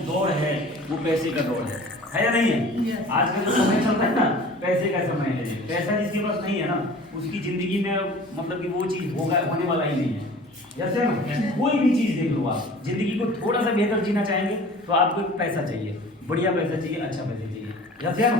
जो दौड़ है वो पैसे का दौड़ है या नहीं है? आज का जो समय चल रहा है ना, पैसे का समय है। पैसा जिसके पास नहीं है ना, उसकी जिंदगी में मतलब कि वो चीज होने वाला ही नहीं है। जैसे ना कोई भी चीज देख लो, आप जिंदगी को थोड़ा सा बेहतर जीना चाहेंगे तो आपको पैसा चाहिए, बढ़िया पैसा चाहिए, अच्छा पैसा चाहिए। जैसे ना,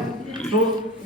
तो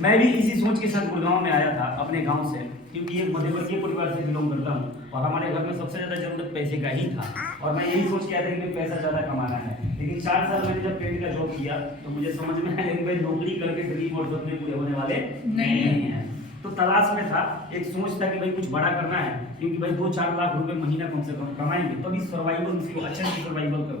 मैं भी इसी सोच के साथ गुड़गांव में आया था अपने गांव से, क्योंकि ये मध्यवर्गीय परिवार से बिलोंग करता हूँ और हमारे घर में सबसे ज़्यादा जरूरत पैसे का ही था। और मैं यही सोच के आया था कि पैसा ज़्यादा कमाना है। लेकिन 4 साल मैंने जब पेंट का जॉब किया तो मुझे समझ में आया कि भाई नौकरी करके ड्रीम और सपने पूरे होने वाले नहीं हैं। तो तलाश में था, एक सोच था कि भाई कुछ बड़ा करना है, क्योंकि भाई 2-4 लाख रुपए महीना कम से कम कमाएंगे तभी सर्वाइवल, उसको अच्छे से सर्वाइवल कर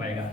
पाएगा।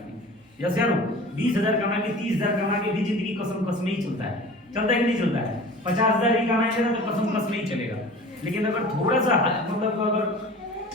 जैसे यार 20,000 कमा के 30,000 कमा के भी जिंदगी कसम कस में ही चलता है कि नहीं चलता है? 50,000 भी कमाएंगे ना तो कसम कस में ही चलेगा। लेकिन अगर थोड़ा सा मतलब अगर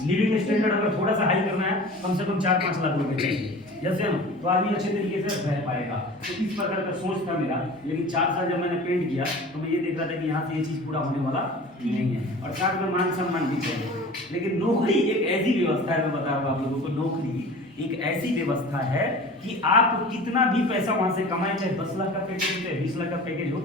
लिविंग स्टैंडर्ड अगर थोड़ा सा हाई करना है, कम से कम 4-5 लाख रुपए चाहिए, जैसे ना, तो आदमी अच्छे तरीके से रह पाएगा। तो इस प्रकार का सोच था मेरा। लेकिन 4 साल जब मैंने पेंट किया तो मैं ये देख रहा था कि यहाँ से ये चीज़ पूरा होने वाला नहीं है, और साथ में मान सम्मान भी चाहिए। लेकिन नौकरी एक ऐसी व्यवस्था है, मैं बता रहा हूँ आप लोगों को, नौकरी एक ऐसी व्यवस्था है कि आप कितना भी पैसा वहां से कमाए, चाहे 10 लाख का पैकेज हो, चाहे 20 लाख का पैकेज हो,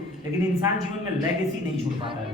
लेकिन इंसान जीवन में लेगेसी नहीं छोड़ पाता है।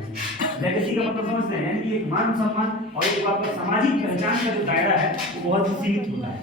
लेगेसी का मतलब समझते हैं, यानी कि एक मान सम्मान और एक आपका सामाजिक पहचान का जो दायरा है वो बहुत ही सीमित होता है,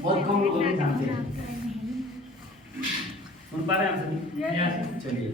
बहुत कम लोग जानते हैं। सुन पा रहे हैं आप सभी? चलिए,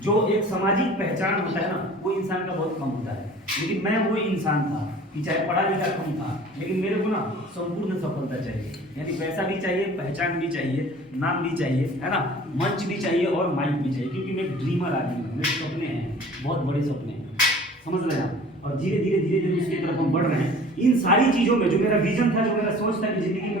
जो एक सामाजिक पहचान होता है ना, वो इंसान का बहुत कम होता है। लेकिन मैं वो इंसान था कि चाहे पढ़ा लिखा कम था, लेकिन मेरे को ना संपूर्ण सफलता चाहिए, यानी पैसा भी चाहिए, पहचान भी चाहिए, नाम भी चाहिए, है ना, मंच भी चाहिए और माइक भी चाहिए, क्योंकि मैं ड्रीमर आदमी हूँ। मेरे सपने हैं, बहुत बड़े सपने हैं, समझ रहे हैं आप? और धीरे धीरे उसकी तरफ हम बढ़ रहे हैं। इन सारी चीज़ों में जो मेरा विजन था, जो मेरा सोच था कि जिंदगी में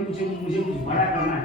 मुझे कुछ बड़ा करना है,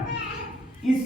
इस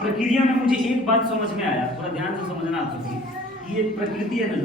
प्रक्रिया में मुझे एक बात समझ में आया, थोड़ा ध्यान से समझना आप सभी, कि ये प्रकृति है ना,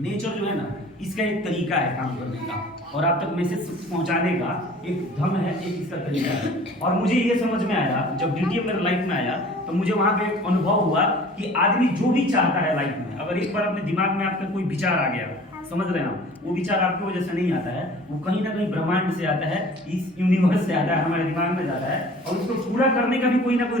नेचर जो है ना, इसका एक तरीका है काम करने का और आप तक मैसेज पहुंचाने का एक ढंग है, एक इसका तरीका है। और मुझे ये समझ में आया जब ड्यूटी मेरे लाइफ में आया, तो मुझे वहां पे एक अनुभव हुआ कि आदमी जो भी चाहता है लाइफ में, अगर एक बार अपने दिमाग में आपका कोई विचार आ गया, समझ रहे हैं, वो विचार आपकी वजह से नहीं आता है, वो कहीं ना कहीं ब्रह्मांड से आता है, इस यूनिवर्स से आता है, हमारे दिमाग में जाता है, और उसको पूरा करने का भी कोई ना कोई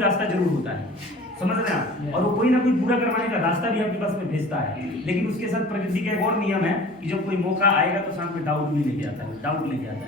रास्ता जरूर होता है, समझ रहे हैं? और वो कोई ना कोई पूरा करवाने का रास्ता भी आपके पास में भेजता है। लेकिन उसके साथ प्रकृति का एक और नियम है कि जब कोई मौका आएगा तो साथ में डाउट भी लेके आता है, डाउट लेके आता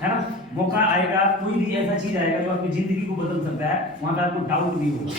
है ना? मौका आएगा, कोई भी ऐसा चीज आएगा जो आपकी जिंदगी को बदल सकता है, वहां पर आपको डाउट भी होगा,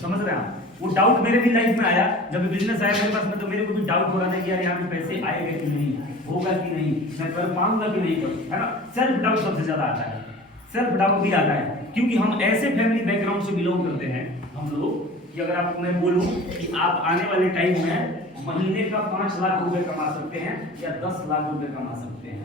समझ रहे हैं आप? वो डाउट मेरे भी लाइफ में आया, जब बिजनेस आया मेरे पास में, तो मेरे को भी डाउट हो रहा था कि यार यहाँ पे पैसे आएगा कि नहीं, होगा कि नहीं, मैं कर पाऊंगा कि नहीं, है ना? सेल्फ डाउट सबसे ज्यादा आता है, सेल्फ डाउट भी आता है, क्योंकि हम ऐसे फैमिली बैकग्राउंड से बिलोंग करते हैं हम लोग, कि अगर आपको मैं बोलूं कि आप आने वाले टाइम में महीने का 5 लाख रुपए कमा सकते हैं या 10 लाख रुपए कमा सकते हैं,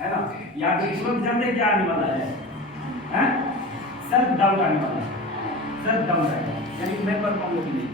है ना? या तुरंत जानते हैं क्या आने वाला है? सेल्फ डाउट आने वाला है, सेल्फ डाउट आएगा, यानी मैं कर पाऊंगा कि नहीं,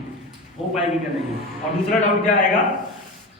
हो पाएगी क्या नहीं। और दूसरा डाउट क्या आएगा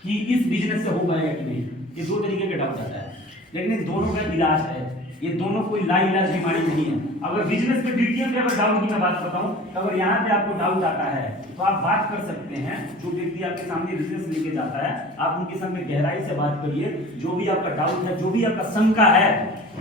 कि इस बिजनेस से हो पाएगा कि नहीं। ये 2 तरीके के डाउट आता है, लेकिन इन दोनों का इलाज है, ये दोनों कोई लाइलाज बीमारी नहीं है। अगर बिजनेस में ड्यूटी पे अगर डाउट की मैं बात बताऊं, तो अगर यहाँ पे आपको डाउट आता है तो आप बात कर सकते हैं, जो व्यक्ति आपके सामने बिजनेस लेके जाता है, आप उनके सामने गहराई से बात करिए, जो भी आपका डाउट है, जो भी आपका शंका है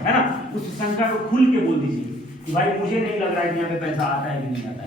ना, उस शंका को खुल के बोल दीजिए कि भाई मुझे नहीं लग रहा है कि यहाँ पे पैसा आता है कि नहीं आता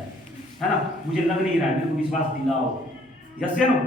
है ना, मुझे लग नहीं रहा है, मेरे को विश्वास दिलाओ, यस या नो।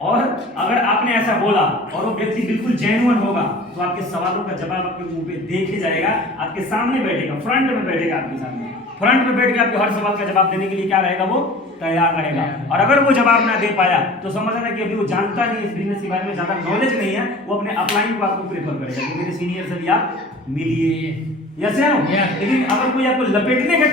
और अगर आपने ऐसा बोला और वो व्यक्ति बिल्कुल जेन्युइन होगा, तो आपके सवालों का जवाब आपके मुंह पे देखे जाएगा, आपके सामने बैठेगा, फ्रंट में बैठेगा, आपके सामने फ्रंट में बैठ के आपके हर सवाल का जवाब देने के लिए क्या रहेगा, वो तैयार रहेगा। और अगर वो जवाब ना दे पाया तो समझना कि अभी वो जानता नहीं, इस बिजनेस के बारे में ज्यादा नॉलेज नहीं है, वो अपने अपलाइन को आपको प्रेफर करेगा कि मेरे सीनियर से भी आप मिलिए, यस या नो। लेकिन अगर कोई आपको लपेटने का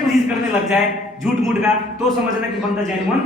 कोशिश करने लग जाए झूठ मूठ का, तो समझना कि बंदा जेन्युइन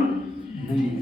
नहीं है,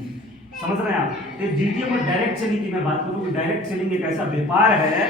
समझ रहे हैं आप? तो डीटीए पर डायरेक्ट सेलिंग की मैं बात करूं, डायरेक्ट सेलिंग एक ऐसा व्यापार है,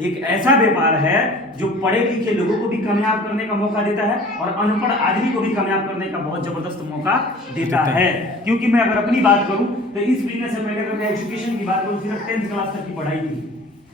एक ऐसा व्यापार है जो पढ़े लिखे लोगों को भी कामयाब करने का मौका देता है और अनपढ़ आदमी को भी कामयाब करने का बहुत जबरदस्त मौका देता है। क्योंकि मैं अगर अपनी बात करूं तो इस बिजनेस से पहले अगर मैं एजुकेशन की बात करूं, सिर्फ 10th क्लास तक की पढ़ाई थी,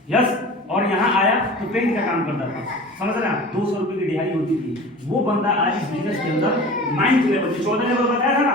यस, और यहाँ आया तो पेंट का काम करता था, समझ रहे हैं? 200 रुपए की दिहाड़ी होती थी। वो बंदा आज इस बिजनेस के अंदर 9th लेवल से 14 लेवल बताया था ना,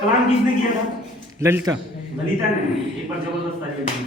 कलाम किसने किया था? ललिता ने। एक बार जबरदस्त तालियां दी।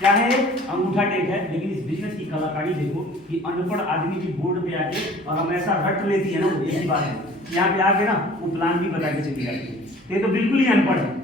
क्या है, अंगूठा टेक है, लेकिन इस बिजनेस की कलाकारी देखो कि अनपढ़ आदमी भी बोर्ड पे आके और हम ऐसा रट लेती है ना, वो एक ही बात है, यहाँ पे आके ना वो प्लान भी बता के चली जाती है। ये तो बिल्कुल ही अनपढ़ है।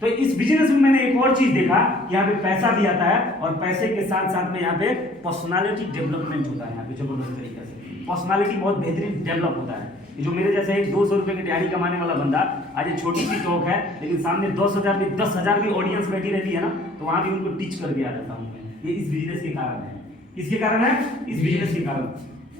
तो इस बिजनेस में मैंने एक और चीज देखा, यहाँ पे पैसा भी आता है और पैसे के साथ साथ में यहाँ पे पर्सनालिटी डेवलपमेंट होता है। यहाँ पे जबरदस्त तरीके से पर्सनालिटी बहुत बेहतरीन डेवलप होता है। जो मेरे जैसे एक 200 रुपए की दिहाड़ी कमाने वाला बंदा, आज ये छोटी सी टॉक है लेकिन सामने 10,000 में 10,000 की ऑडियंस बैठी रहती है ना, तो वहां भी उनको टीच करके आ जाता हूँ मैं। ये इस बिजनेस के कारण है। किसके कारण है? इस बिजनेस के कारण।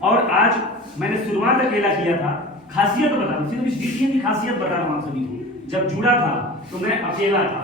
और आज मैंने शुरुआत अकेला किया था। खासियत बता रहा हूँ, सिर्फ इस वीडियो की खासियत बता रहा हूँ आप सभी को। जब जुड़ा था तो मैं अकेला था।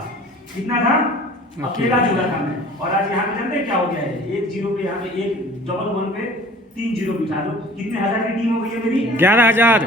कितना था? अकेला जुड़ा था मैं। और आज यहाँ पे जानते हैं क्या हो गया है? एक जीरो पे यहाँ पे एक डबल वन पे 3 जीरो बिठा दो, कितने हजार की टीम हो गई है मेरी? 11,000।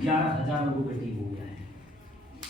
11,000 लोगों की टीम हो गया है।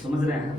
समझ रहे हैं?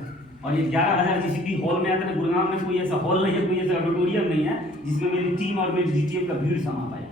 और ये 11,000 किसी भी हॉल में आता है। गुड़गांव में कोई ऐसा हॉल नहीं है, कोई ऐसा ऑडिटोरियम नहीं है जिसमें मेरी टीम और मेरी जीटीएम का भीड़ समा पाए।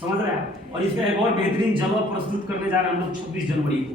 समझ रहे हैं? और इसका एक और बेहतरीन जवाब प्रस्तुत करने जा रहे हैं हम लोग 26 जनवरी को।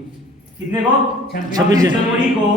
कितने को? 26 जनवरी को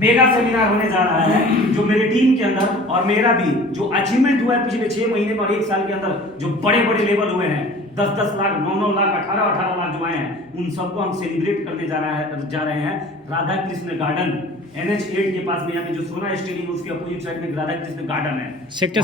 मेगा सेमिनार होने जा रहा है, जो मेरे टीम के अंदर और मेरा भी जो अचीवमेंट हुआ है पिछले 6 महीने में और 1 साल के अंदर, जो बड़े बड़े लेवल हुए हैं, 10-10 लाख, 9-9 लाख, 18-18 लाख जो आए हैं, उन सबको हम सेलिब्रेट करने जा रहे हैं राधा कृष्ण गार्डन NH8 के पास में। यहाँ पे जो सोना स्टेडियम उसके अपोजिट साइड में राधा कृष्ण गार्डन है, सेक्टर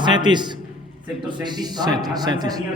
37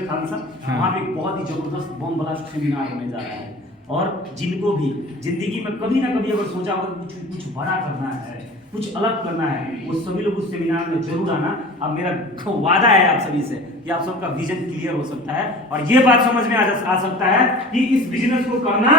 खालसा। वहाँ पे बहुत ही जबरदस्त बम ब्लास्ट सेमिनार होने जा रहा है। और जिनको भी जिंदगी में कभी ना कभी अगर सोचा होगा कुछ बड़ा करना है, कुछ अलग करना है, वो सभी लोग उस सेमिनार में जरूर आना। अब मेरा वादा है आप सभी से कि आप सबका विजन क्लियर हो सकता है और ये बात समझ में आ सकता है कि इस बिजनेस को करना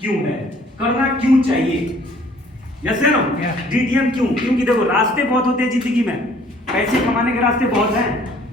क्यों है, करना क्यों चाहिए। जैसे ना DTM क्यों? क्योंकि देखो रास्ते बहुत होते हैं जिंदगी में, पैसे कमाने के रास्ते बहुत हैं,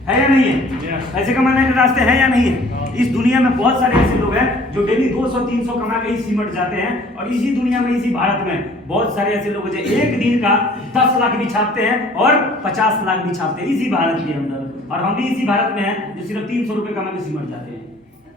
है या नहीं है? पैसे कमाने के रास्ते हैं या नहीं है? इस दुनिया में बहुत सारे ऐसे लोग हैं जो डेली 200-300 कमा के ही सिमट जाते हैं। और इसी दुनिया में, इसी भारत में बहुत सारे ऐसे लोग हैं जो एक दिन का 10 लाख भी छापते हैं और 50 लाख भी छापते हैं इसी भारत के अंदर। और हम भी इसी भारत में हैं जो सिर्फ 300 रुपए कमा के सिमट जाते हैं।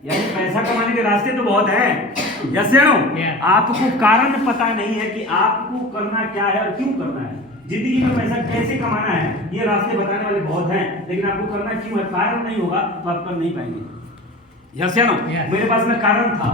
यानी पैसा कमाने के रास्ते तो बहुत हैं। जैसे आपको कारण पता नहीं है कि आपको करना क्या है और क्यों करना है। जिंदगी में पैसा कैसे कमाना है ये रास्ते बताने वाले बहुत हैं, लेकिन आपको करना क्यों है, कारण नहीं होगा तो आप कर नहीं पाएंगे। यस या नो? मेरे पास में कारण था,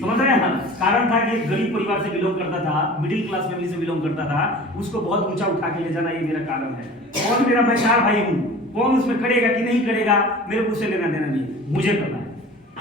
समझ रहे हैं? कारण था कि एक गरीब परिवार से बिलोंग करता था, मिडिल क्लास फैमिली से बिलोंग करता था, उसको बहुत ऊंचा उठा के ले जाना, ये मेरा कारण है। और मेरा मैं 4 भाई हूँ, कौन उसमें करेगा कि नहीं करेगा मेरे को उससे लेना देना नहीं, मुझे करना है।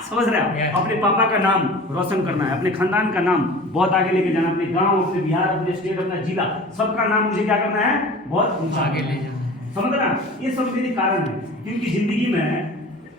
समझ रहे हैं? अपने पापा का नाम रोशन करना है, अपने खानदान का नाम बहुत आगे लेके जाना, अपने गांव, अपने बिहार, अपने स्टेट, अपना जिला, सबका नाम मुझे क्या करना है, बहुत ऊंचा आगे ले जाना। समझ रहे हैं? ये सब मेरे कारण है। क्योंकि जिंदगी में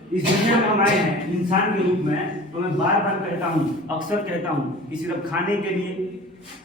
इस दुनिया में हम आए हैं इंसान के रूप में, तो मैं बार बार कहता हूँ, अक्सर कहता हूँ कि सिर्फ खाने के लिए,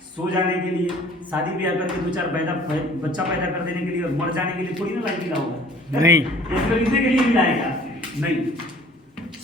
सो जाने के लिए, शादी ब्याह करके 2-4 बच्चा पैदा कर देने के लिए और मर जाने के लिए थोड़ी ना लाइफ मिला होगा। नहीं, खरीदने के लिए मिलाएगा नहीं।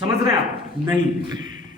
समझ रहे हैं आप? नहीं,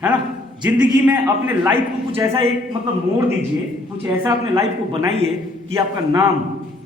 है ना? जिंदगी में अपने लाइफ को कुछ ऐसा एक मतलब मोड़ दीजिए, कुछ ऐसा अपने लाइफ को बनाइए कि आपका नाम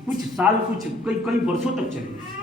कुछ साल, कुछ कई वर्षों तक चले।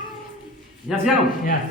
यस या नो?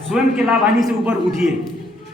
स्वयं के लाभ हानि से ऊपर उठिए।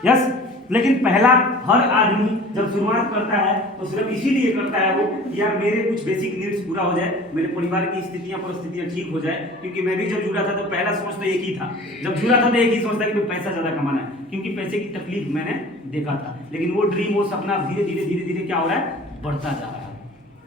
यस, लेकिन पहला हर आदमी जब शुरुआत करता है तो सिर्फ इसीलिए करता है वो, यार मेरे कुछ बेसिक नीड्स पूरा हो जाए, मेरे परिवार की स्थितियां परिस्थितियां ठीक हो जाए। क्योंकि मैं भी जब जुड़ा था तो पहला सोच तो एक ही था, जब जुड़ा था तो एक ही सोचता कि पैसा ज्यादा कमाना है, क्योंकि पैसे की तकलीफ मैंने देखा था। लेकिन वो ड्रीम, वो सपना धीरे धीरे क्या हो रहा है, बढ़ता जा रहा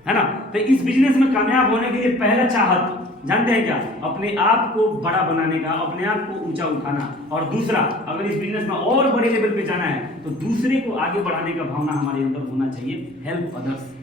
है ना? तो इस बिजनेस में कामयाब होने के लिए पहला चाहत जानते हैं क्या? अपने आप को बड़ा बनाने का, अपने आप को ऊंचा उठाना। और दूसरा, अगर इस बिजनेस में और बड़े लेवल पे जाना है तो दूसरे को आगे बढ़ाने का भावना हमारे अंदर होना चाहिए, हेल्प अदर्स।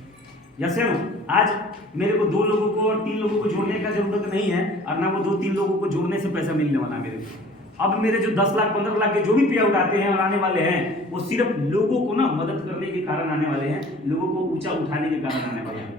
जैसे आज मेरे को 2 लोगों को और 3 लोगों को जोड़ने का जरूरत नहीं है, और ना वो 2-3 लोगों को जोड़ने से पैसा मिलने वाला मेरे को। अब मेरे जो 10 लाख 15 लाख के जो भी पे आउट आते हैं और आने वाले हैं, वो सिर्फ लोगों को ना मदद करने के कारण आने वाले हैं, लोगों को ऊंचा उठाने के कारण आने वाले हैं।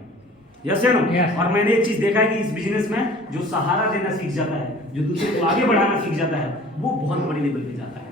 यस या नो? और मैंने एक चीज देखा है कि इस बिजनेस में जो सहारा देना सीख जाता है, जो दूसरे को आगे बढ़ाना सीख जाता है, वो बहुत बड़े लेवल पे जाता है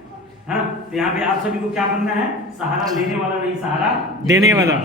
ना? तो यहाँ पे आप सभी को क्या बनना है? सहारा लेने वाला नहीं, सहारा देने वाला।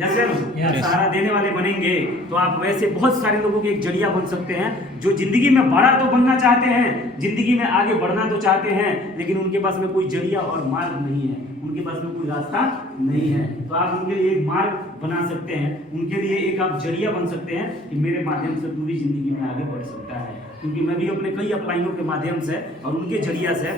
यस या नो? सहारा देने वाले बनेंगे तो आप वैसे बहुत सारे लोगों के एक जरिया बन सकते हैं, जो जिंदगी में बड़ा तो बनना चाहते हैं जिंदगी में आगे बढ़ना तो चाहते हैं, लेकिन उनके पास में कोई जरिया और मार्ग नहीं है, उनके पास में कोई रास्ता नहीं है। तो आप उनके लिए एक मार्ग बना सकते हैं, उनके लिए एक आप जरिया बन सकते हैं कि मेरे माध्यम से पूरी जिंदगी में आगे बढ़ सकता है। क्योंकि मैं भी अपने कई अपलाइनों के माध्यम से और उनके जरिया से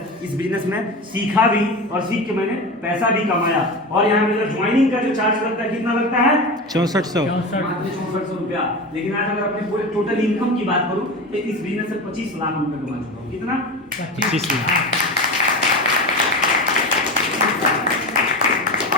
इस बिजनेस में सीखा भी और सीख के मैंने पैसा भी कमाया। और यहाँ मेरा ज्वाइनिंग का जो चार्ज लगता है कितना लगता है? 6400। मात्र 6400 रुपया। लेकिन आज अगर अपने पूरे टोटल इनकम की बात करूं तो इस बिजनेस से 25 लाख रुपए कमा चुका हूं। कितना? 25 लाख।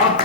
अब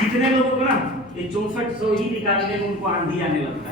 कितने लोगों को ना ये 6400 ही निकालने में उनको आंधी आने लगता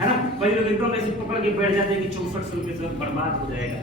है ना? कई लोग एकदम ऐसे पकड़ के बैठ जाते हैं कि 6400 रुपये से बर्बाद हो जाएगा,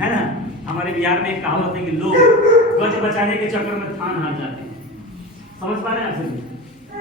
है ना? हमारे बिहार में एक कहावत है कि लोग गज बचाने के चक्कर में थान हार जाते हैं। समझ पा रहे हैं आप सभी?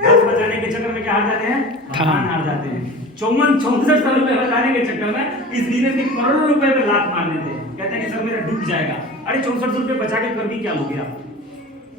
गज बचाने के चक्कर में क्या हार जाते हैं? थान हार जाते हैं। 6400 रुपये बचाने के चक्कर में इस बिजनेस के करोड़ों रुपए में लात मार देते हैं। कहते हैं कि सर मेरा डूब जाएगा। अरे 6400 रुपये बचा के कर भी क्या लोगे आप?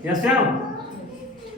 यस क्या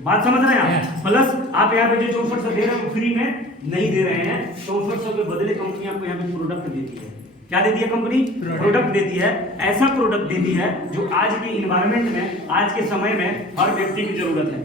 बात समझ रहे हैं आप? प्लस आप यहाँ पे जो 6400 दे रहे हैं वो फ्री में नहीं दे रहे हैं। 6400 के बदले कंपनी आपको यहाँ पे प्रोडक्ट देती है। क्या देती है कंपनी? प्रोडक्ट देती है। ऐसा प्रोडक्ट देती है जो आज के इन्वायरमेंट में, आज के समय में हर व्यक्ति की जरूरत है।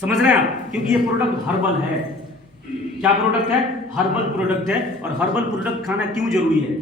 समझ रहे हैं आप? क्योंकि ये प्रोडक्ट हर्बल है। क्या प्रोडक्ट है? हर्बल प्रोडक्ट है। और हर्बल प्रोडक्ट खाना क्यों जरूरी है?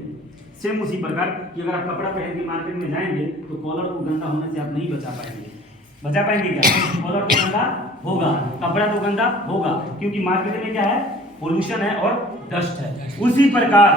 सेम उसी प्रकार कि अगर आप कपड़ा पहन के मार्केट में जाएंगे तो कॉलर को गंदा होने से आप नहीं बचा पाएंगे। बचा पाएंगे क्या? कॉलर तो गंदा होगा, कपड़ा तो गंदा होगा, क्योंकि मार्केट में क्या है? पोल्यूशन है और डस्ट है। उसी प्रकार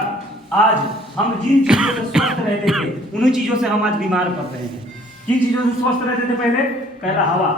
आज हम जिन चीजों से स्वस्थ रहते थे उन्हीं चीजों से हम आज बीमार पड़ रहे हैं। किन चीजों से स्वस्थ रहते थे पहले? पहला हवा,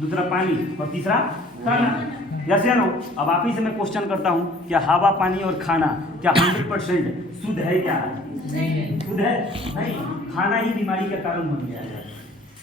दूसरा पानी और तीसरा खाना। यस या नो? अब आप ही से मैं क्वेश्चन करता हूँ, क्या हवा, पानी और खाना क्या 100% शुद्ध है? क्या शुद्ध है? नहीं। खाना ही बीमारी का कारण बन गया है।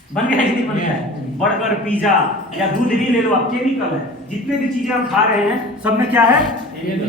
बन गया है कि नहीं बन गया है? बर्गर, पिज्जा या दूध भी ले लो आप, केमिकल है। जितने भी चीजें हम खा रहे हैं सब में क्या है?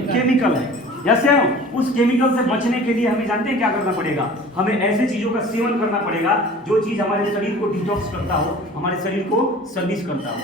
केमिकल है। यस या नो? उस केमिकल से बचने के लिए हमें जानते हैं क्या करना पड़ेगा? हमें ऐसे चीजों का सेवन करना पड़ेगा जो चीज हमारे शरीर को डिटॉक्स करता हो, हमारे शरीर को सर्विस करता हो।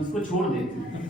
उसको छोड़ दे,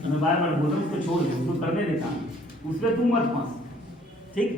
मैं बार बार बोल रहा हूँ, उसको छोड़ दे, उसको करने देता हूँ, उस पर तू मत फंस। ठीक,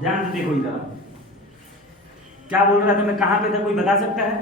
ध्यान से देखो इधर। क्या बोल रहा था मैं? कहाँ पे था? कोई बता सकता है?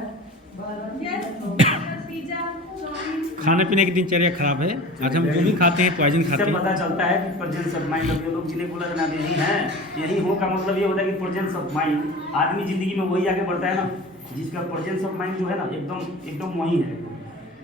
खाने पीने की दिनचर्या खराब है। आज हम जो भी खाते हैं पॉइजन खाते हैं। पता चलता है कि प्रेजेंस ऑफ माइंड, अब ये लोग जिन्हें बोला ना यही है, यही हो का मतलब ये होता है कि प्रेजेंस ऑफ माइंड। आदमी जिंदगी में वही आगे बढ़ता है ना जिसका प्रेजेंस ऑफ माइंड जो है ना एकदम वही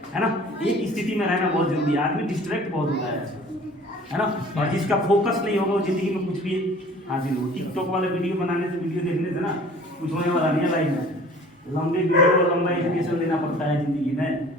है ना? एक स्थिति में रहना बहुत जरूरी है। आदमी डिस्ट्रैक्ट बहुत होता है ना? और जिसका फोकस नहीं होगा वो जिंदगी में कुछ भी हासिल हो। टिकटॉक वाले वीडियो बनाने से, वीडियो देखने से ना कुछ होने वाला नहीं है लाइफ में। लंबे वीडियो को लंबा एजुकेशन देना पड़ता है जिंदगी में।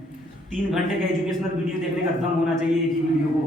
3 घंटे का एजुकेशनल वीडियो देखने का दम होना चाहिए एक ही वीडियो को।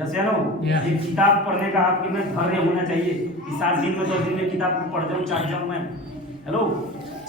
यस या नो? एक किताब पढ़ने का आपके में धैर्य होना चाहिए कि 7 दिन में 10 दिन में किताब को पढ़ जाऊँ, चाट जाऊँ मैं। हेलो,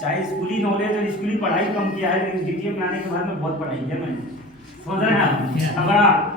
चाहे स्कूली नॉलेज और स्कूली पढ़ाई कम किया है, लेकिन जीटीए में आने के बाद में बहुत पढ़ाई है मैंने। समझ रहे हैं आप?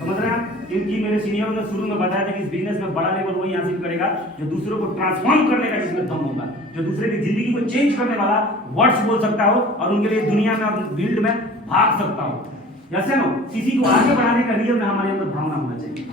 समझ रहे हैं? क्योंकि मेरे सीनियर ने शुरू में बताया था कि इस बिजनेस में बड़ा लेवल वही हासिल करेगा जो दूसरों को ट्रांसफॉर्म करने का जिसमें दम होगा, जो दूसरे की जिंदगी को चेंज करने वाला वर्ड्स बोल सकता हो और उनके लिए दुनिया में और फील्ड में भाग सकता हो। जैसे नो, किसी को आगे बढ़ाने का रियल में हमारे अंदर भावना होना चाहिए।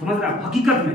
समझ रहे हैं? हकीकत में,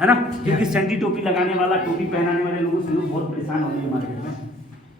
है ना? क्योंकि सैंडी टोपी लगाने वाला, टोपी पहनाने वाले लोगों से लोग बहुत परेशान होते हैं मार्केट में।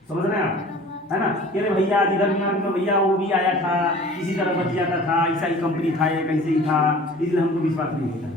समझ रहे हैं आप? है ना? अरे भैया इधर में भैया वो भी आया था, इसी तरह बच जाता था, ऐसा ही कंपनी था, ये कैसे ही था, इसलिए हमको विश्वास नहीं होता।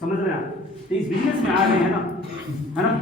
समझ रहे हैं आप? तो इस बिजनेस में आ गए हैं ना, है ना?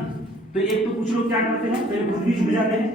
तो एक तो कुछ लोग क्या करते हैं, पहले खुद भी जुड़ जाते हैं,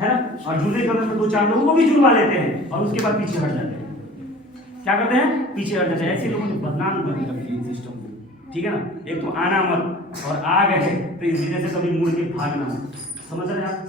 है ना? और जुड़ने के बाद 2-4 लोगों को भी जुड़वा लेते हैं और उसके बाद पीछे हट जाते हैं। क्या करते हैं? पीछे हट जाते हैं। ऐसे लोगों को बदनाम करने लगते हैं सिस्टम को। ठीक है ना? एक तो आना मत, और आ गए तो इस बिजनेस से कभी मुड़ के भागना मत। समझ रहे हैं आप?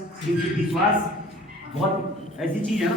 विश्वास बहुत ऐसी चीज है ना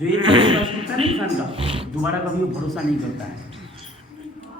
जो एक विश्वास टूटता नहीं इंसान का, दोबारा कभी वो भरोसा नहीं करता है।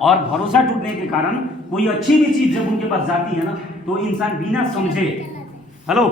और भरोसा टूटने के कारण कोई अच्छी भी चीज जब उनके पास जाती है ना तो इंसान बिना समझे, हेलो,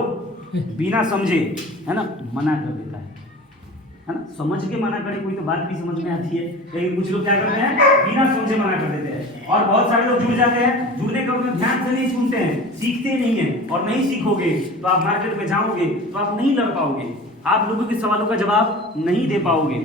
बिना समझे, है ना, मना कर देता है ना? समझ के मना करे कोई तो बात भी समझ में आती है, लेकिन कुछ लोग क्या करते हैं, बिना समझे मना कर देते हैं। और बहुत सारे लोग जुड़ जाते हैं, जुड़ने के बाद ध्यान से नहीं सुनते हैं, सीखते नहीं है। और नहीं सीखोगे तो आप मार्केट में जाओगे तो आप नहीं लड़ पाओगे, आप लोगों के सवालों का जवाब नहीं दे पाओगे।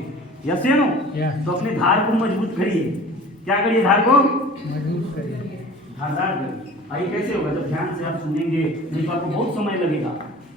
यस या नो? तो अपने धार को मजबूत करिए। क्या करिए? धार को धारदार गर्मी। ये कैसे होगा? जब ध्यान से आप सुनेंगे, नहीं तो आपको बहुत समय लगेगा,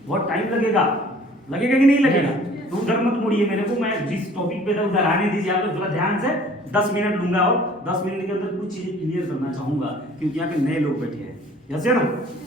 बहुत टाइम लगेगा कि नहीं लगेगा? तो उधर मत मुड़िए मेरे को, मैं जिस टॉपिक पे था उधर आने दीजिए। आप थोड़ा ध्यान से 10 मिनट लूंगा और 10 मिनट के अंदर कुछ चीजें क्लियर करना चाहूंगा, क्योंकि यहाँ पे नए लोग बैठे हैं, जैसे ना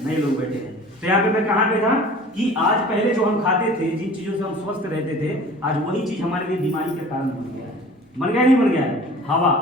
नए लोग बैठे हैं। तो यहाँ पे मैं कहाँ पे था कि आज पहले जो हम खाते थे, जिन चीजों से हम स्वस्थ रहते थे, आज वही चीज हमारे लिए बीमारी का कारण बन गया है। बन गया नहीं बन गया है? हवा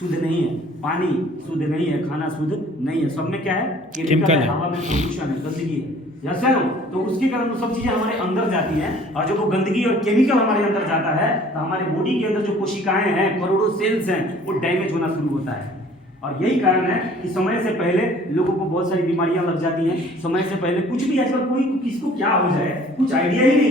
शुद्ध नहीं है, पानी शुद्ध नहीं है, खाना शुद्ध नहीं है, सब में क्या है? केमिकल है, हवा में पोल्यूशन है, गंदगी है, यस है ना? तो उसके कारण वो सब चीजें हमारे अंदर जाती हैं, और जब वो गंदगी और केमिकल हमारे अंदर जाता है तो हमारे बॉडी के अंदर जो कोशिकाएं हैं, करोड़ों सेल्स हैं, वो डैमेज होना शुरू होता है। और यही कारण है कि समय से पहले लोगों को बहुत सारी बीमारियां लग जाती हैं। समय से पहले कुछ भी, आजकल कोई किसको क्या हो जाए कुछ आइडिया ही नहीं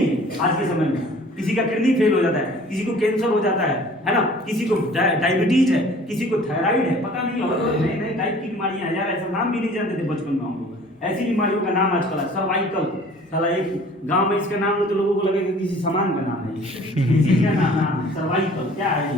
है आज के समय में। किसी का किडनी फेल हो जाता है, किसी को कैंसर हो जाता है ना? किसी को डायबिटीज है, किसी को थायराइड है, पता नहीं, और नए नए टाइप की बीमारियां हैं यार, ऐसा नाम भी नहीं जानते थे बचपन में हम लोग। ऐसी बीमारियों का नाम आजकल है सर्वाइकल। साला एक गांव में इसका नाम हो तो लोगों को लगेगा किसी सामान का नाम है, किसी का नाम सर्वाइकल क्या है?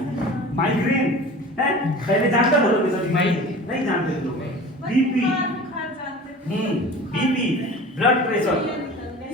माइग्रेन है, पहले जानते थे लोग, सभी नहीं जानते थे लोग। बीपी, ब्लड प्रेशर,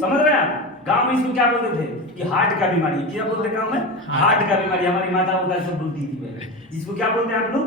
समझ रहे हैं आप? गांव में इसको क्या बोलते थे कि हार्ट का बीमारी। क्या बोलते गांव में? हार्ट का बीमारी। हमारी माता होता सब बोलती थी पहले, जिसको क्या बोलते हैं आप लोग?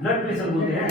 ब्लड प्रेशर बोलते हैं।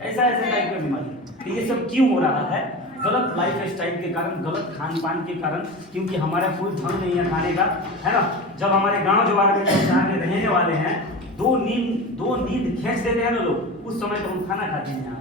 ऐसा ऐसा टाइप का बीमारी। तो ये सब क्यों हो रहा है? गलत लाइफ स्टाइल के कारण, गलत खान पान के कारण, क्योंकि हमारा कोई ढंग नहीं है खाने का, है ना? जब हमारे गांव जवार में जहाँ पे रहने वाले हैं, दो नींद खींच देते हैं ना लोग, उस समय तो हम खाना खाते हैं यहाँ।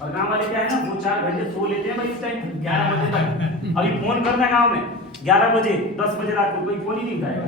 और गांव वाले क्या है ना, 2-4 घंटे सो लेते हैं भाई इस टाइम 11 बजे तक। अभी फोन करना है गांव में 11 बजे 10 बजे रात को, कोई फोन ही नहीं उठाएगा।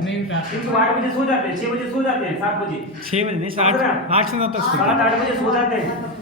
क्योंकि 8 बजे सो जाते हैं, 6 बजे सो जाते हैं, 7 बजे, 6 बजे नहीं, 8 से 9 तक 7-8 बजे सो जाते हैं।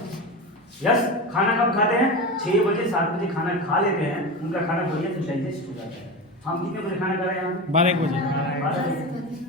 यस, खाना कब खाते हैं? 6 बजे 7 बजे खाना खा लेते हैं, उनका खाना बढ़िया से डाइजेस्ट हो जाता है। हम कितने बजे खाना खा रहे हैं? 12 बजे।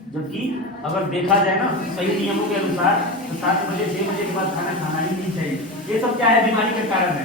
जबकि अगर देखा जाए ना सही नियमों के अनुसार तो 7 बजे 6 बजे के बाद खाना खाना ही नहीं चाहिए। ये सब क्या है? बीमारी का कारण है।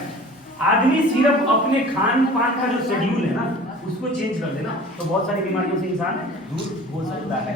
आदमी सिर्फ अपने खान पान का जो शेड्यूल है ना, उसको चेंज कर देना तो बहुत सारी बीमारियों से इंसान दूर हो सकता है।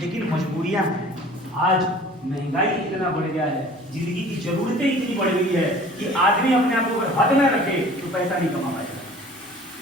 लेकिन मजबूरियां हैं, आज महंगाई इतना बढ़ गया है, जिंदगी की जरूरतें इतनी बढ़ गई है कि आदमी अपने आप को अगर हद में रखे तो पैसा नहीं कमा पाएगा।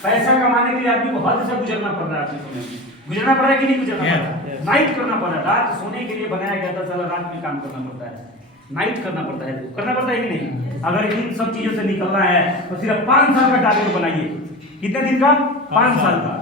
पैसा कमाने के लिए आदमी को हद से गुजरना पड़ रहा है। अपने समय में गुजरना पड़ रहा है कि नहीं गुजरना पड़ रहा है? नाइट करना पड़ रहा है। रात सोने के लिए बनाया गया था, साला रात में काम करना पड़ता है, नाइट करना पड़ता है, करना पड़ता है कि नहीं? अगर इन सब चीजों से निकलना है तो सिर्फ 5 साल का टारगेट बनाइए। कितने दिन का? 5 साल का।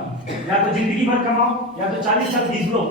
या तो जिंदगी भर कमाओ या तो 40 साल घींच लो।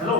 हेलो,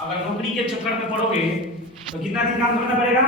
अगर नौकरी के चक्कर में पड़ोगे तो कितना दिन काम करना पड़ेगा?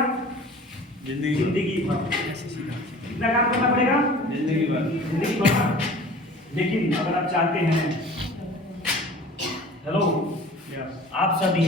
जिंदगी भर। कितना काम करना पड़ेगा? जिंदगी भर। लेकिन अगर आप चाहते हैं, हेलो, आप सभी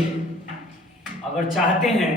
अगर चाहते हैं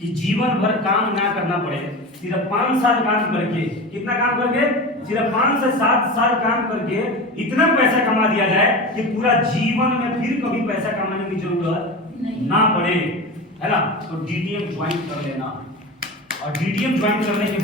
कि जीवन भर काम ना करना पड़े, सिर्फ 5 साल काम करके, कितना काम करके? सिर्फ 5 से 7 साल काम करके इतना पैसा कमा दिया जाए कि पूरा जीवन में फिर कभी पैसा कमाने की जरूरत ना पड़े, है ना? तो डीटीएम ज्वाइन कर लेना। और डीटीएम ज्वाइन करने के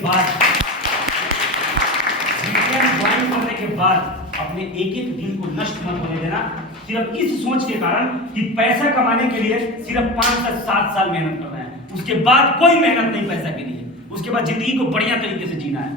बाद अपने एक दिन को नष्ट मत होने देना, सिर्फ इस सोच के कारण कि पैसा कमाने के लिए सिर्फ 5 से 7 साल मेहनत करना है, उसके बाद कोई मेहनत नहीं पैसा के लिए, उसके बाद जिंदगी को बढ़िया तरीके से जीना है।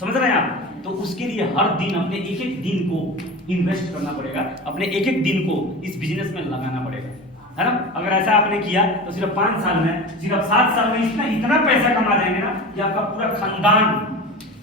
समझ रहे हैं आप? तो उसके लिए हर दिन अपने एक दिन को इन्वेस्ट करना पड़ेगा, अपने एक दिन को इस बिजनेस में लगाना पड़ेगा, है ना? अगर ऐसा आपने किया तो सिर्फ 5 साल में, सिर्फ 7 साल में इतना पैसा कमा जाएंगे ना कि आपका पूरा खानदान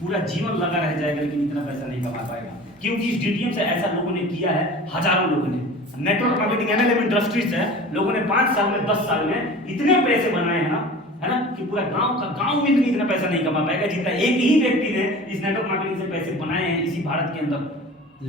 पूरा जीवन लगा रह जाएगा, लेकिन इतना पैसा नहीं कमा पाएगा। क्योंकि इस डीटीएम से ऐसा लोगों ने किया है, हजारों लोगों ने। नेटवर्क मार्केटिंग एमएलएम इंडस्ट्रीज है, लोगों ने 5 साल में 10 साल में इतने पैसे बनाए हैं ना, है ना, कि पूरा गांव में भी इतना पैसा नहीं कमा पाएगा जितना एक ही व्यक्ति ने इस नेटवर्क मार्केटिंग से पैसे बनाए हैं इसी भारत के अंदर।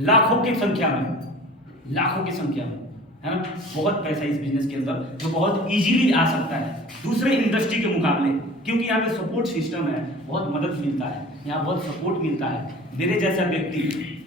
लाखों की संख्या में, है ना? बहुत पैसा इस बिजनेस के अंदर जो बहुत इजीली आ सकता है दूसरे इंडस्ट्री के मुकाबले, क्योंकि यहाँ पे सपोर्ट सिस्टम है, बहुत मदद मिलता है, यहाँ बहुत सपोर्ट मिलता है। मेरे जैसा व्यक्ति,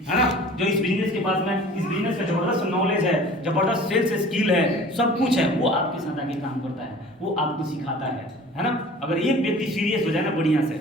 है ना, जो इस बिजनेस के पास में, इस बिजनेस का जबरदस्त नॉलेज है, जबरदस्त सेल्स स्किल है, सब कुछ है, वो आपके साथ आके काम करता है, वो आपको सिखाता है ना? अगर एक व्यक्ति सीरियस हो जाए ना बढ़िया से,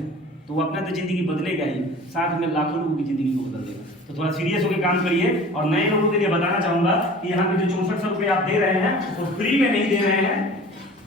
तो वो अपना तो जिंदगी बदलेगा ही, साथ में लाखों लोगों की जिंदगी को बदल देगा। तो थोड़ा सीरियस होकर काम करिए। और नए लोगों के लिए बताना चाहूंगा कि यहाँ पे जो 6400 रुपये आप दे रहे हैं वो फ्री में नहीं दे रहे हैं,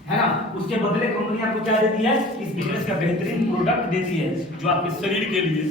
है ना, उसके बदले कंपनी आपको क्या देती है, इस बिजनेस का बेहतरीन प्रोडक्ट देती है जो आपके शरीर के लिए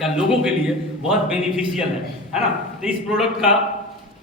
या लोगों के लिए बहुत बेनिफिशियल है ना। तो इस प्रोडक्ट का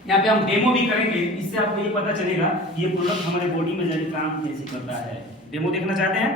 यहाँ पे हम डेमो भी करेंगे, इससे आपको ये पता चलेगा कि ये प्रोडक्ट हमारे बॉडी में जाके काम कैसे करता है। डेमो देखना चाहते हैं,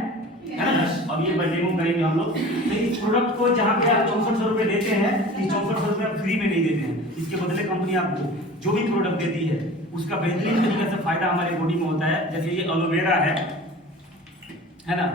है ना। अब ये डेमो करेंगे हम लोग। तो इस प्रोडक्ट को जहाँ पे आप 6400 रुपये देते हैं, इस 6400 रुपये आप फ्री में नहीं देते हैं, इसके बदले कंपनी आपको जो भी प्रोडक्ट देती है उसका बेहतरीन तरीके से फायदा हमारे बॉडी में होता है। जैसे ये एलोवेरा है ना,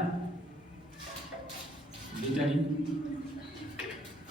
बेटा जी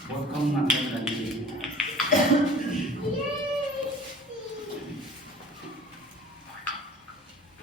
बहुत कम मात्रा में डालिए।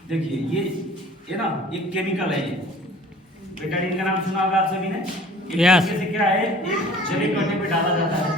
देखिए ये ना एक केमिकल है, ये बेटाडीन का नाम सुना होगा आप सभी ने। Yes. से क्या है, एक जले कटे पे डाला जाता है।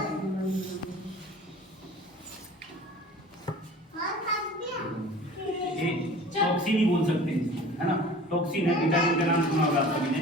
ये टॉक्सिन ही बोल सकते हैं, है ना, टॉक्सिन है। बेटाडीन का नाम सुना होगा आप सभी ने।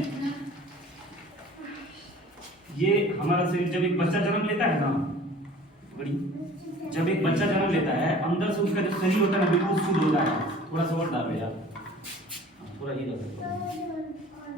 ये हमारा शरीर जब एक बच्चा जन्म लेता है ना, जब एक बच्चा जन्म लेता है, अंदर से उसका जो शरीर होता है ना बिल्कुल शुद्ध होता है। थोड़ा सा और डालो यार, थोड़ा ही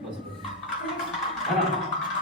बस, है ना।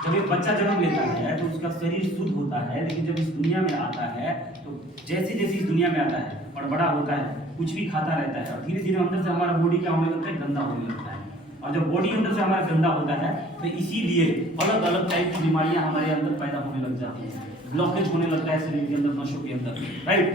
जब एक बच्चा जन्म लेता है तो उसका शरीर शुद्ध होता है, लेकिन जब इस दुनिया में आता है तो जैसे जैसे इस दुनिया में आता है और बड़ा होता है, कुछ भी खाता रहता है और धीरे धीरे अंदर से हमारा बॉडी क्या होने लगता है, गंदा होने लगता है। और जब बॉडी अंदर से हमारा गंदा होता है तो इसीलिए अलग अलग टाइप की बीमारियां हमारे अंदर पैदा होने लग जाती हैं, ब्लॉकेज होने लगता है शरीर के अंदर, नसों के अंदर, राइट।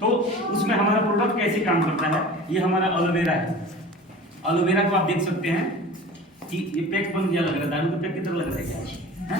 तो उसमें हमारा प्रोडक्ट कैसे काम करता है, ये हमारा एलोवेरा है। एलोवेरा को आप देख सकते हैं कि ये पैक बन गया, लग रहा है दारू का पैक की तरह लग रहा है क्या, है?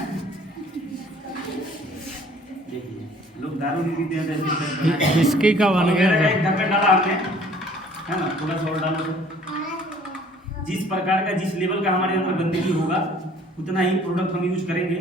देखिए लोग दारू नहीं पीते हैं तो ऐसे विस्की का बन गया था। एक ढक्कन डाला आपने, है ना, थोड़ा सा और डालो तो जिस प्रकार का जिस लेवल का हमारे अंदर गंदगी होगा उतना ही प्रोडक्ट हम यूज करेंगे।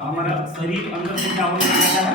हमारा शरीर अंदर से क्या होने लगता है,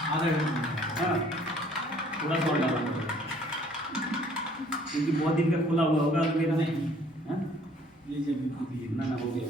हाँ थोड़ा सा और डालो क्योंकि बहुत दिन का खुला हुआ होगा मेरा नहीं, ना हो गया।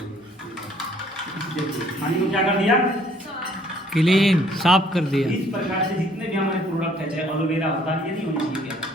पानी को क्या कर दिया, क्लीन साफ कर दिया। इस प्रकार से जितने भी हमारे प्रोडक्ट है, चाहे एलोवेरा होता है, ये नहीं होनी चाहिए।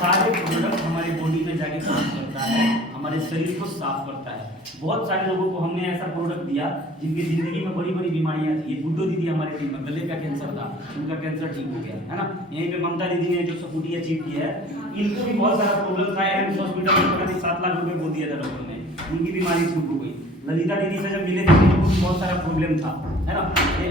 सारे प्रोडक्ट हमारे बॉडी में जाके काम करता है, हमारे शरीर को साफ करता है। बहुत सारे लोगों को हमने ऐसा प्रोडक्ट दिया जिनकी जिंदगी में बड़ी बड़ी बीमारियां थी। ये बुड्ढो दीदी हमारे टीम में, गले का कैंसर था, उनका कैंसर ठीक हो गया, है ना। यहीं पे ममता दीदी ने जो सपूटी अचीव की है, इनको भी बहुत सारा प्रॉब्लम था। एम्स हॉस्पिटल में पता नहीं 7 लाख रुपए बोल दिया था डॉक्टर ने, उनकी बीमारी ठीक हो गई। ललिता दीदी से जब मिले थे उनको भी बहुत सारा प्रॉब्लम था, है ना। ये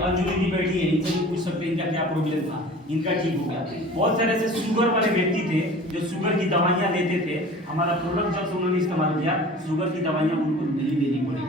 अंजू दीदी बैठी है, इनसे भी पूछ सकते हैं इनका क्या प्रॉब्लम था, इनका ठीक हो गया। बहुत सारे ऐसे शुगर वाले व्यक्ति थे जो शुगर की दवाइयाँ लेते थे, हमारा प्रोडक्ट जब से उन्होंने इस्तेमाल किया शुगर की दवाइयाँ उनको नहीं लेनी पड़ी।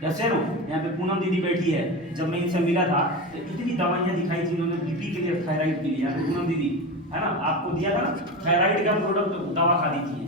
कैसे नो, यहाँ पे पूनम दीदी बैठी है, जब मैं इनसे मिला था तो इतनी दवाइयाँ दिखाई थी इन्होंने, बीपी के लिए, थायराइड के लिए। पूनम दीदी, है ना, आपको दिया था थायराइड का प्रोडक्ट, दवा खा दी थी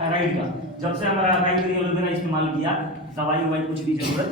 थायराइड का। जब से हमारा एलोवेरा इस्तेमाल किया, दवाई ववाई कुछ भी जरूरत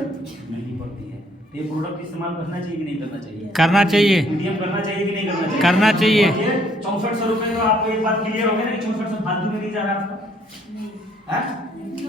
नहीं पड़ती है। तो ये प्रोडक्ट इस्तेमाल करना चाहिए कि नहीं करना चाहिए, करना चाहिए, मीडियम करना चाहिए कि नहीं करना चाहिए, करना चाहिए। 6400 रुपए तो आपको एक बात क्लियर हो गया ना कि 6400 फालतू में नहीं जा रहा आपका,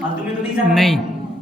फालतू में तो नहीं जा रहा नहीं।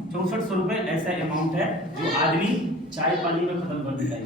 6400 रुपए ऐसा अमाउंट है जो आदमी चाय पानी में खत्म कर देता है,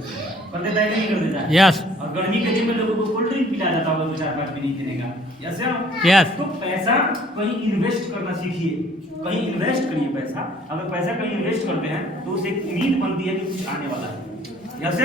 कर देता है कि नहीं कर देता है। यस। और गर्मी के दिन में लोगों को कोल्ड ड्रिंक पिला जाता होगा 2-4 भी नहीं पीने का, यस यस। तो पैसा कहीं इन्वेस्ट करना सीखिए, कहीं इन्वेस्ट करिए पैसा। अगर पैसा कहीं इन्वेस्ट करते हैं तो उसे एक उम्मीद बनती है कि कुछ आने वाला है, यस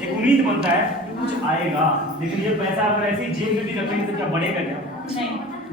एक उम्मीद बनता है कि कुछ आएगा। लेकिन ये पैसा अगर ऐसे जेब में भी रखेंगे तो क्या बढ़ेगा, क्या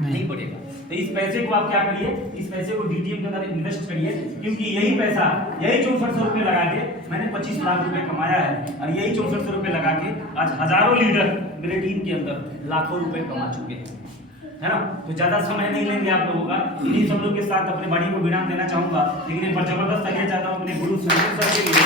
नहीं बढ़ेगा। तो इस पैसे को आप क्या करिए, इस पैसे को डीटीएम के अंदर इन्वेस्ट करिए, क्योंकि यही पैसा, यही 6400 रुपये लगा के मैंने 25 लाख रुपए कमाया है, और यही 6400 रुपये लगा के आज हजारों लीडर मेरे टीम के अंदर लाखों रुपए कमा चुके हैं, है ना। तो ज्यादा समय नहीं लेंगे आप लोगों का, इन्हीं सब लोग के साथ अपने बड़ी को विराम देना चाहूंगा। लेकिन एक बार जबरदस्त आइए चाहता हूँ अपने गुरु संजय सर के लिए